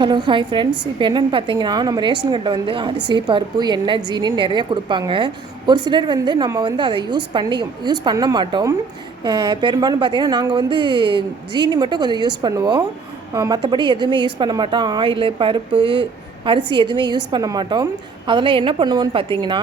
Hello hi friends. இப்போ என்னென்னு பார்த்தீங்கன்னா, நம்ம ரேஷன் கடையில் வந்து அரிசி, பருப்பு, எண்ணெய், ஜீனின்னு நிறைய கொடுப்பாங்க. ஒரு சிலர் வந்து நம்ம வந்து அதை யூஸ் பண்ண மாட்டோம். பெரும்பாலும் பார்த்தீங்கன்னா, நாங்கள் வந்து ஜீனி மட்டும் கொஞ்சம் யூஸ் பண்ணுவோம். மற்றபடி எதுவுமே யூஸ் பண்ண மாட்டோம். ஆயிலு, பருப்பு, அரிசி எதுவுமே யூஸ் பண்ண மாட்டோம். அதெல்லாம் என்ன பண்ணுவோன்னு பார்த்தீங்கன்னா,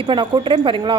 இப்போ நான் கொட்டுறேன் பாருங்களா,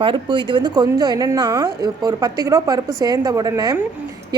பருப்பு இது வந்து கொஞ்சம் என்னென்னா, இப்போ ஒரு 10 கிலோ பருப்பு சேர்ந்த உடனே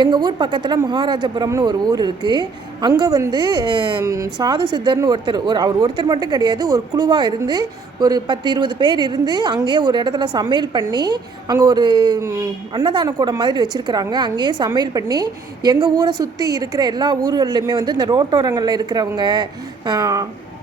எங்கள் ஊர் பக்கத்தில் மகாராஜபுரம்னு ஒரு ஊர் இருக்குது. அங்கே வந்து சாது சித்தர்னு அவர் ஒருத்தர் மட்டும் கிடையாது, ஒரு குழுவாக இருந்து ஒரு 10-20 பேர் இருந்து அங்கேயே ஒரு இடத்துல சமையல் பண்ணி, அங்கே ஒரு அன்னதான கூடம் மாதிரி வச்சுருக்குறாங்க. அங்கேயே சமையல் பண்ணி எங்கள் ஊரை சுற்றி இருக்கிற எல்லா ஊர்கள்லையுமே வந்து இந்த ரோட்டோரங்களில் இருக்கிறவங்க,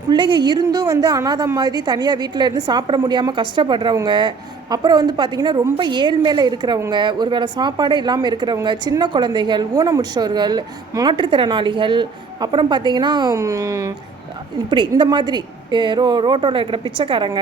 பிள்ளைங்க இருந்தும் வந்து அனாதை மாதிரி தனியாக வீட்டில் இருந்து சாப்பிட முடியாமல் கஷ்டப்படுறவங்க, அப்புறம் வந்து பார்த்திங்கன்னா ரொம்ப ஏழ்மையில் இருக்கிறவங்க, ஒரு வேளை சாப்பாடே இல்லாமல் இருக்கிறவங்க, சின்ன குழந்தைகள், ஊனமுற்றோர்கள், மாற்றுத்திறனாளிகள், அப்புறம் பார்த்திங்கன்னா இப்படி இந்த மாதிரி ரோட்டோவில் இருக்கிற பிச்சைக்காரங்க,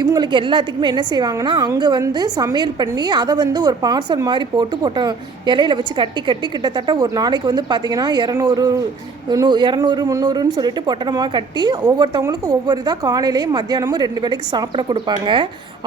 இவங்களுக்கு எல்லாத்துக்குமே என்ன செய்வாங்கன்னா, அங்கே வந்து சமையல் பண்ணி அதை வந்து ஒரு பார்சல் மாதிரி போட்டு இலையில வச்சு கட்டி கிட்டத்தட்ட ஒரு நாளைக்கு வந்து பார்த்திங்கன்னா 200 300ன்னு சொல்லிட்டு பொட்டணமாக கட்டி ஒவ்வொருத்தவங்களுக்கும் ஒவ்வொரு இதாக காலையிலையும் மத்தியானமும் 2 வேளைக்கு சாப்பிட கொடுப்பாங்க.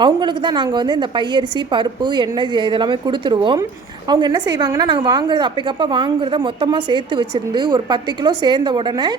அவங்களுக்கு தான் நாங்கள் வந்து இந்த பையரிசி, பருப்பு, எண்ணெய் இதெல்லாமே கொடுத்துருவோம். அவங்க என்ன செய்வாங்கன்னா, நாங்கள் வாங்குறது அப்பைக்கப்போ வாங்குறத மொத்தமாக சேர்த்து வச்சுருந்து ஒரு 10 கிலோ சேர்ந்த உடனே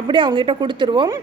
அப்படியே அவங்ககிட்ட கொடுத்துருவோம்.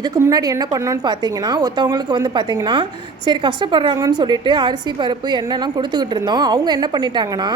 இதுக்கு முன்னாடி என்ன பண்ணோன்னு பார்த்தீங்கன்னா, ஒருத்தவங்களுக்கு வந்து பார்த்தீங்கன்னா, சரி கஷ்டப்படுறாங்கன்னு சொல்லிட்டு அரிசி, பருப்பு, எண்ணெய்லாம் கொடுத்துக்கிட்டு இருந்தோம். அவங்க என்ன பண்ணிட்டாங்கன்னா,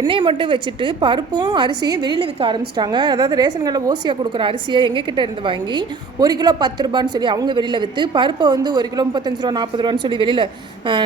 எண்ணெயை மட்டும் வச்சுட்டு பருப்பும் அரிசியும் வெளியில் விற்க ஆரம்பிச்சிட்டாங்க. அதாவது ரேஷன் கடையில் ஓசியாக கொடுக்குற அரிசியை எங்ககிட்ட இருந்து வாங்கி 1 கிலோ 10 ரூபான்னு சொல்லி அவங்க வெளியில் விற்று, பருப்பை வந்து 1 கிலோ 35 ரூபா 40 ரூபான்னு சொல்லி வெளியில்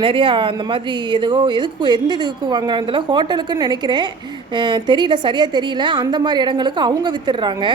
நிறையா அந்த மாதிரி எந்த இதுக்கு வாங்குறாங்கல, ஹோட்டலுக்குன்னு நினைக்கிறேன், சரியாக தெரியல, அந்த மாதிரி இடங்களுக்கு அவங்க விற்றுடுறாங்க.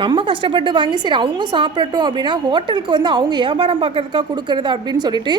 நம்ம கஷ்டப்பட்டு வாங்கி சரி அவங்க சாப்பிடட்டும் அப்படின்னா, ஹோட்டலுக்கு வந்து அவங்க வியாபாரம் பார்க்கறதுக்காக கொடுக்குறது அப்படின்னு சொல்லிட்டு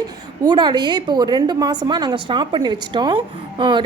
ஊடாலேயே இப்போ ஒரு 2 மாதமாக நாங்கள் ஸ்டாப் பண்ணி வச்சுட்டோம்.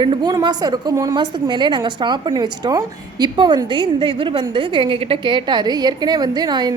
2-3 மாதம் இருக்கும், 3 மாதத்துக்கு மேலே நாங்கள் ஸ்டாப் பண்ணி வச்சுட்டோம். இப்போ வந்து இவர் வந்து எங்ககிட்ட கேட்டார். ஏற்கனவே வந்து நான்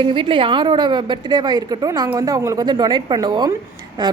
எங்கள் வீட்டில் யாரோட பர்த்டேவாக இருக்கட்டும், நாங்கள் வந்து அவங்களுக்கு வந்து டொனேட் பண்ணுவோம்.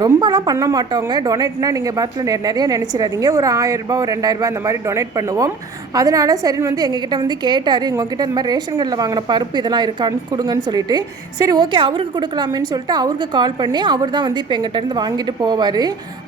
ரொம்பலாம் பண்ண மாட்டோங்க. டொனேட்னால் நீங்கள் பாத்தில் நிறைய நினச்சிடாதீங்க. ஒரு 1000 ரூபா, ஒரு 2000 ரூபா அந்த மாதிரி டொனேட் பண்ணுவோம். அதனால சரின்னு வந்து எங்ககிட்ட வந்து கேட்டார், உங்ககிட்ட இந்த மாதிரி ரேஷன் கடையில் வாங்கின பருப்பு இதெல்லாம் இருக்கான்னு கொடுங்கன்னு சொல்லிட்டு, சரி ஓகே அவருக்கு கொடுக்கலாமேன்னு சொல்லிட்டு அவருக்கு கால் பண்ணி அவர் தான் வந்து இப்போ எங்கிட்ட இருந்து வாங்கிட்டு போவார்.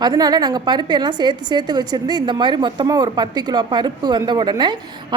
அதனால நாங்கள் பருப்பு எல்லாம் சேர்த்து வச்சுருந்து இந்த மாதிரி மொத்தமாக ஒரு 10 கிலோ பருப்பு வந்த உடனே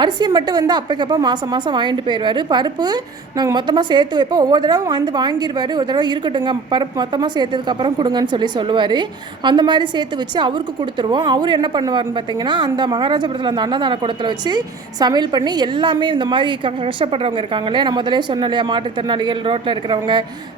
அரிசியை மட்டும் வந்து அப்பக்கப்போ மாதம் வாங்கிட்டு போயிடுவார். பருப்பு நாங்கள் மொத்தமாக சேர்த்து வைப்போம். ஒவ்வொரு தடவை வந்து வாங்கிடுவார். ஒரு தடவை இருக்கட்டுங்க பருப்பு மொத்தமாக சேர்த்ததுக்கப்புறம் கொடுங்கன்னு சொல்லுவார். அந்த மாதிரி சேர்த்து வச்சு அவருக்கு கொடுத்துருவோம். அவர் என்ன பண்ணுவார்னு பார்த்தீங்கன்னா, அந்த மகாராஜபுரத்தில் அந்த அன்னதான கூடத்தில் வச்சு சமையல் பண்ணி எல்லாமே இந்த மாதிரி கஷ்டப்படுறவங்க இருக்காங்களே, நான் முதலே சொன்னேன் இல்லையா, மாற்றுத்திறனாளிகள், ரோட்டில் இருக்கிறவங்க,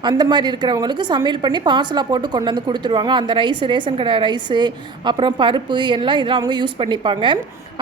அந்த மாதிரி இருக்கிறவங்களுக்கு சமையல் பண்ணி பார்சலாக போட்டு கொண்டு வந்து கொடுத்துருவாங்க. அந்த ரேஷன் கடை ரைஸு, அப்புறம் பருப்பு எல்லாம் இதெல்லாம் அவங்க யூஸ் பண்ணிப்பாங்க.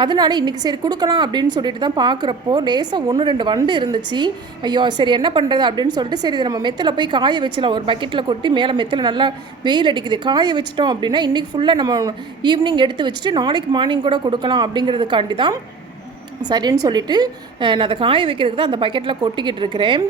அதனால இன்றைக்கி சரி கொடுக்கலாம் அப்படின்னு சொல்லிட்டு தான் பார்க்குறப்போ லேசாக 1-2 வண்டு இருந்துச்சு. ஐயோ சரி என்ன பண்ணுறது அப்படின்னு சொல்லிட்டு, சரி இதை நம்ம மெத்தில் போய் காய வச்சிடலாம். ஒரு பக்கெட்டில் கொட்டி மேலே மெத்தில் நல்லா வெயில் அடிக்குது, காய வச்சிட்டோம் அப்படின்னா இன்றைக்கி ஃபுல்லாக நம்ம ஈவினிங் எடுத்து வச்சுட்டு நாளைக்கு மார்னிங் கூட கொடுக்கலாம் அப்படிங்கிறதுக்காண்டி தான் சரின்னு சொல்லிவிட்டு நான் அதை காய வைக்கிறதுக்கு தான் அந்த பக்கெட்டில் கொட்டிக்கிட்டு இருக்கிறேன்.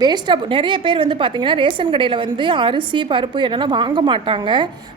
வேஸ்ட்டாக நிறைய பேர் வந்து பார்த்திங்கன்னா ரேஷன் கடையில் வந்து அரிசி, பருப்பு என்னெல்லாம் வாங்க மாட்டாங்க.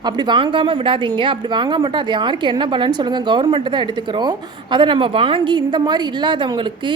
அப்படி வாங்காமல் விடாதீங்க. அப்படி வாங்க மாட்டோம், அது யாருக்கு என்ன பலன்னு சொல்லுங்கள், கவர்மெண்ட்டு தான் எடுத்துக்கிறோம். அதை நம்ம வாங்கி இந்த மாதிரி இல்லாதவங்களுக்கு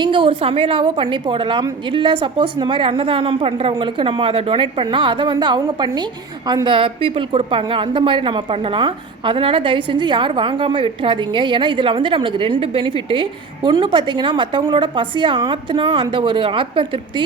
நீங்கள் ஒரு சமையலாவோ பண்ணி போடலாம். இல்லை சப்போஸ் இந்த மாதிரி அன்னதானம் பண்ணுறவங்களுக்கு நம்ம அதை டொனேட் பண்ணால் அதை வந்து அவங்க பண்ணி அந்த பீப்புள் கொடுப்பாங்க. அந்த மாதிரி நம்ம பண்ணலாம். அதனால் தயவு செஞ்சு யாரும் வாங்காமல் விட்டுறாதீங்க. ஏன்னா இதில் வந்து நம்மளுக்கு 2 பெனிஃபிட்டு. ஒன்று பார்த்திங்கன்னா, மற்றவங்களோட பசியை ஆற்றுனா அந்த ஒரு ஆத்ம திருப்தி.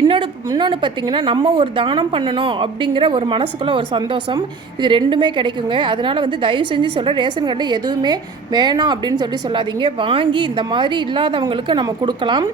இன்னொன்று பார்த்திங்கன்னா, நம்ம ஒரு தானம் பண்ணணும் அப்படிங்கிற ஒரு மனசுக்குள்ளே ஒரு சந்தோஷம். இது 2மே கிடைக்குங்க. அதனால் வந்து தயவு செஞ்சு சொல்கிற, ரேஷன் கடையில் எதுவுமே வேணாம் அப்படின்னு சொல்லாதீங்க. வாங்கி இந்த மாதிரி இல்லாதவங்களுக்கு நம்ம கொடுக்கலாம்.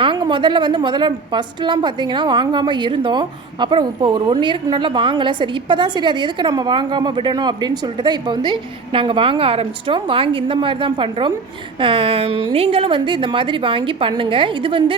நாங்கள் முதல்ல ஃபஸ்ட்டுலாம் பார்த்திங்கன்னா வாங்காமல் இருந்தோம். அப்புறம் இப்போ ஒரு 1 இயருக்கு முன்னாடி வாங்கலை. சரி இப்போ தான் சரி அது எதுக்கு நம்ம வாங்காமல் விடணும் அப்படின்னு சொல்லிட்டு தான் இப்போ வந்து நாங்கள் வாங்க ஆரம்பிச்சிட்டோம். வாங்கி இந்த மாதிரி தான் பண்ணுறோம். நீங்களும் வந்து இந்த மாதிரி வாங்கி பண்ணுங்கள். இது வந்து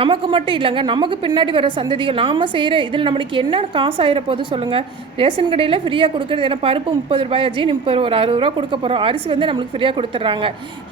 நமக்கு மட்டும் இல்லைங்க, நமக்கு பின்னாடி வர சந்ததிகள் நாம் செய்கிற இதில் நம்மளுக்கு என்ன காசு ஆகிற போது சொல்லுங்கள். ரேஷன் கடையில் ஃப்ரீயாக கொடுக்குறது, ஏன்னா பருப்பு 30 ரூபாய், ஜீனி 30, ஒரு 60 ரூபா கொடுக்க போகிறோம். அரிசி வந்து நம்மளுக்கு ஃப்ரீயாக கொடுத்துட்றாங்க.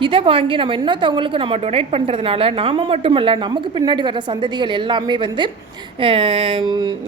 இதை வாங்கி நம்ம இன்னொருத்தவங்களுக்கு நம்ம டொனேட் பண்ணுறதுனால நாம் மட்டுமல்ல, நமக்கு பின்னாடி வர சந்ததிகள் எல்லாமே வந்து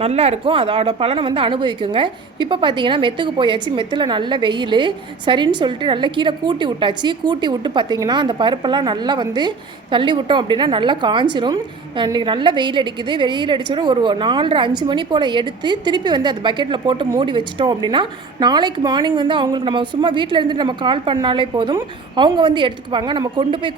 நல்லா இருக்கும். அதோட பலனை வந்து அனுபவிக்குங்க. இப்போ பார்த்தீங்கன்னா மெத்துக்கு போயாச்சு. மெத்தில் நல்ல வெயில் சரின்னு சொல்லிட்டு நல்லா கீரை கூட்டி விட்டாச்சு. கூட்டி விட்டு பார்த்திங்கன்னா அந்த பருப்பெல்லாம் நல்லா வந்து தள்ளி விட்டோம் அப்படின்னா நல்லா காஞ்சிரும். இன்றைக்கி நல்லா வெயில் அடிக்குது. வெயில் அடிச்சோட ஒரு 4:30-5 மணி போல் எடுத்து திருப்பி வந்து அது பக்கெட்டில் போட்டு மூடி வச்சிட்டோம் அப்படின்னா நாளைக்கு மார்னிங் வந்து அவங்களுக்கு நம்ம சும்மா வீட்டில் இருந்துட்டு நம்ம கால் பண்ணாலே போதும், அவங்க வந்து எடுத்துக்குவாங்க. நம்ம கொண்டு போய்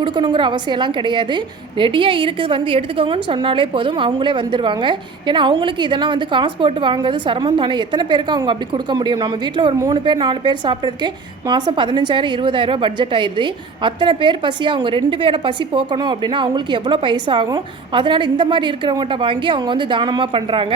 கொடுக்கணுங்கிற அவசியம்லாம் கிடையாது. ரெடியாக இருக்குது வந்து எடுத்துக்கோங்கன்னு சொன்னாலே போதும், அவங்களே வந்துடுவாங்க. ஏன்னா அவங்களுக்கு இதெல்லாம் வந்து காசு போட்டு வாங்குறது சிரமம் தானே. எத்தனை பேருக்கு அவங்க அப்படி கொடுக்க முடியும்? நம்ம வீட்டில் ஒரு 3 பேர் 4 பேர் சாப்பிட்றதுக்கே மாதம் 15,000-20,000 பட்ஜெட் ஆயிடுது. அத்தனை பேர் பசியாக அவங்க 2 பேரை பசி போக்கணும் அப்படின்னா அவங்களுக்கு எவ்வளோ பைசா ஆகும்? அதனால் இந்த மாதிரி இருக்கிறவங்கள்ட்ட வாங்கி அவங்க வந்து தானமாக பண்ணுறாங்க.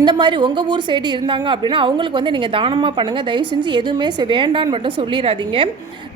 இந்த மாதிரி உங்கள் ஊர் சைடு இருந்தாங்க அப்படின்னா அவங்களுக்கு வந்து நீங்கள் தானமாக பண்ணுங்கள். தயவு செஞ்சு எதுவுமே வேண்டான்னு மட்டும் சொல்லிடாதீங்க.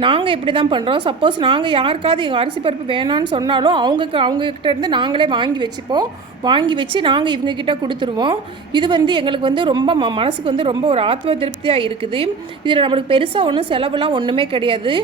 நாங்கள் இப்படி தான் பண்ணுறோம். சப்போஸ் நாங்கள் யாருக்காவது எங்கள் அரிசி பருப்பு வேணான்னு சொன்னாலும் அவங்கக்கிட்ட இருந்து நாங்களே வாங்கி வச்சுப்போம். வாங்கி வச்சு நாங்கள் இவங்கக்கிட்ட கொடுத்துருவோம். இது வந்து எங்களுக்கு வந்து ரொம்ப மனசுக்கு வந்து ரொம்ப ஒரு ஆத்ம திருப்தியாக இருக்குது. இதில் நம்மளுக்கு பெருசாக ஒன்றும் செலவுலாம் ஒன்றுமே கிடையாது.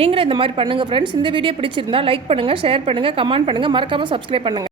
நீங்களும் இந்த மாதிரி பண்ணுங்கள் ஃப்ரெண்ட்ஸ். இந்த வீடியோ பிடிச்சிருந்தா லைக் பண்ணுங்கள், ஷேர் பண்ணுங்கள், கமெண்ட் பண்ணுங்கள், மறக்காமல் சப்ஸ்கிரைப் பண்ணுங்கள்.